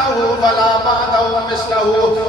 قبلہ ولا بعدہ مثلہ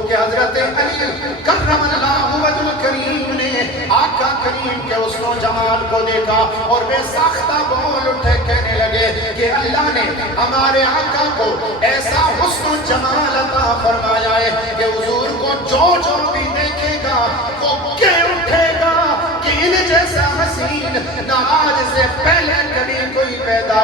کہ حضرت علی کرم اللہ وجہ کریم نے آقا کریم کے حسن و جمال کو دیکھا اور بے ساختہ بول اٹھے کہنے لگے کہ اللہ نے ہمارے آقا کو ایسا حسن و جمال عطا فرمایا ہے کہ حضور کو جو بھی دیکھے گا وہ کہہ اٹھے گا کہ ان جیسا حسین نہ آج سے پہلے کبھی کوئی پیدا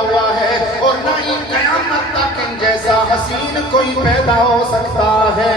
ہوا ہے اور نہ ہی قیامت تک ان جیسا حسین کوئی پیدا ہو سکتا ہے۔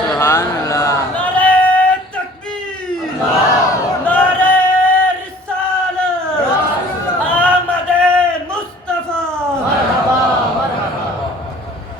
سبحان اللہ۔ نعرہ تکبیر، نعرہ رسالت، آمد مصطفیٰ۔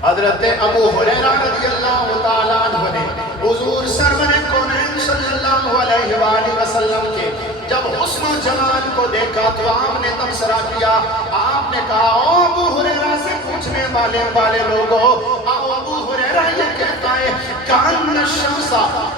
حضرت ابو ہریرہ رضی اللہ تعالیٰ عنہ نے حضور سرور کونین صلی اللہ علیہ وآلہ وسلم کے جب حسن و جمال کو دیکھا تو آپ نے تبصرہ کیا، آپ نے کہا او ابو ہریرہ سے پوچھنے والے لوگوں، آؤ ابو ہریرہ یہ کہتا ہے کان الشمس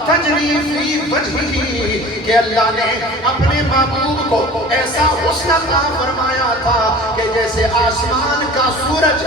تجری فی وجہہ کہ اللہ نے اپنے محبوب کو ایسا حسن عطا فرمایا تھا کہ جیسے آسمان کا سورج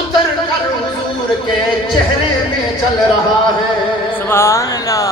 اتر کر حضور کے چہرے میں چل رہا ہے۔ سبحان اللہ۔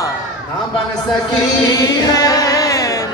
نہ بن سکی ہے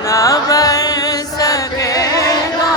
نہ بن سکے گا،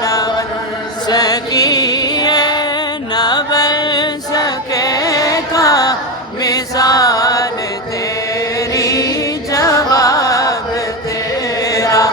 نہ بن سکی ہے، نہ بن سکے گا مثال تیری، جواب تیرا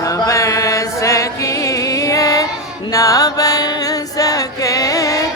نہ بن سکی ہے، نہ بن سکے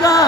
گا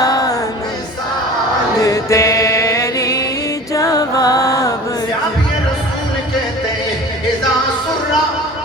مثال تیری، جواب صحابی رسول کہتے ہیں اذا سرہ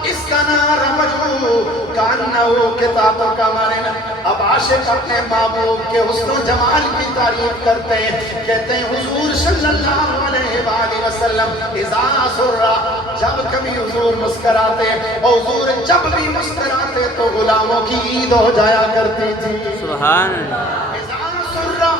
اس کا نعرہ وجہو کانہو کتاب کمرن۔ اب عاشق اپنے محبوب کے حسن و جمال کی تعریف کرتے ہیں، کہتے ہیں حضور صلی اللہ علیہ وآلہ وسلم اذا سرہ جب کبھی حضور مسکراتے اور حضور جب بھی مسکراتے تو غلاموں کی عید ہو جایا کرتی تھی۔ سبحان اللہ۔ اذا سرہ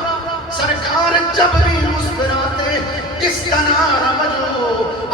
سرکار جب بھی مسکراتے اس کا نعرہ وجہو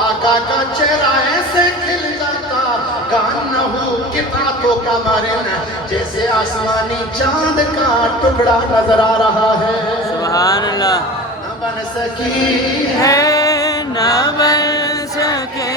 آقا کا چہرہ ایسے کھل جاتا کانہو قطعۃ قمرن جیسے آسمانی چاند کا ٹکڑا نظر آ رہا ہے۔ سبحان اللہ۔ نہ بن سکی ہے نہ بن سکے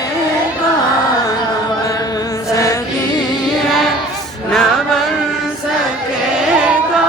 گا، نہ بن سکی ہے، نہ بن سکے گا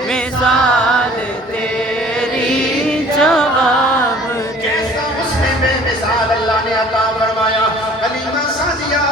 مثال تیری، جواب کیسا حسن بے مثال اللہ نے عطا فرمایا۔ حلیمہ سعدیہ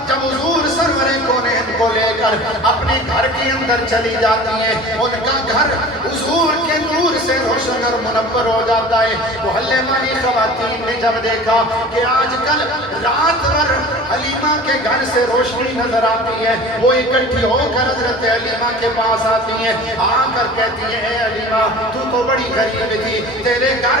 جب حضور سرور کونین کو لے کر اپنے گھر کے اندر چلی جاتی ہیں، ان کا گھر حضور کے نور سے روشن اور منور ہو جاتا ہے۔ محلے والی خواتین نے جب دیکھا کہ آج کل رات بھر حلیمہ کے گھر سے روشنی نظر آتی ہے، وہ اکٹھی ہو کر حضرت حلیمہ کے پاس آتی ہیں، آ کر کہتی ہیں اے حلیمہ تو بڑی غریب تھی، تیرے گھر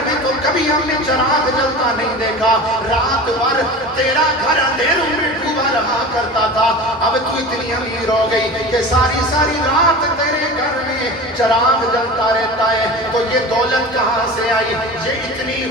میں تو کبھی ہم نے چراغ جلتا نہیں دیکھا، رات بھر تیرا گھر اندھیروں میں ڈوبا رہا کرتا تھا، اب تو اتنی امیر ہو گئی کہ ساری رات تیرے گھر میں چراغ جلتا رہتا ہے، تو یہ دولت کہاں سے آئی، یہ اتنی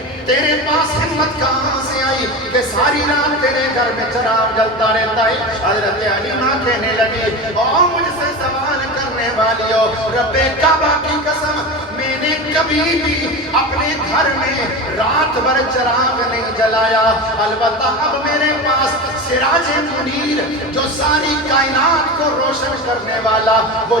تیرے پاس ہمت کہاں سے آئی کہ ساری رات تیرے گھر میں چراغ جلتا رہتا ہے؟ حضرت حلیمہ کہنے لگی او مجھ سے سوال کرنے والیو، رب کعبہ کی قسم میں نے کبھی بھی اپنے گھر میں رات بھر چراغ نہیں جلایا، البتہ اب میرے پاس سراج منیر جو ساری کائنات کو روشن کرنے والا وہ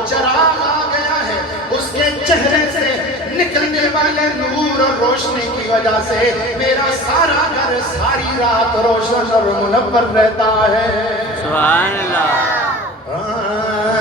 چراغ آ گیا ہے، اس کے چہرے سے نکلنے والے نور اور روشنی کی وجہ سے میرا سارا گھر ساری رات روشن اور منور رہتا ہے۔ سبحان اللہ۔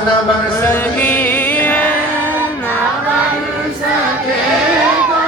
نہ بن سکی ہے نہ بن سکے گا،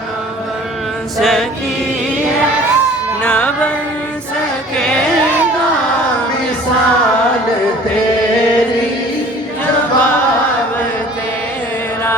نہ بن سکی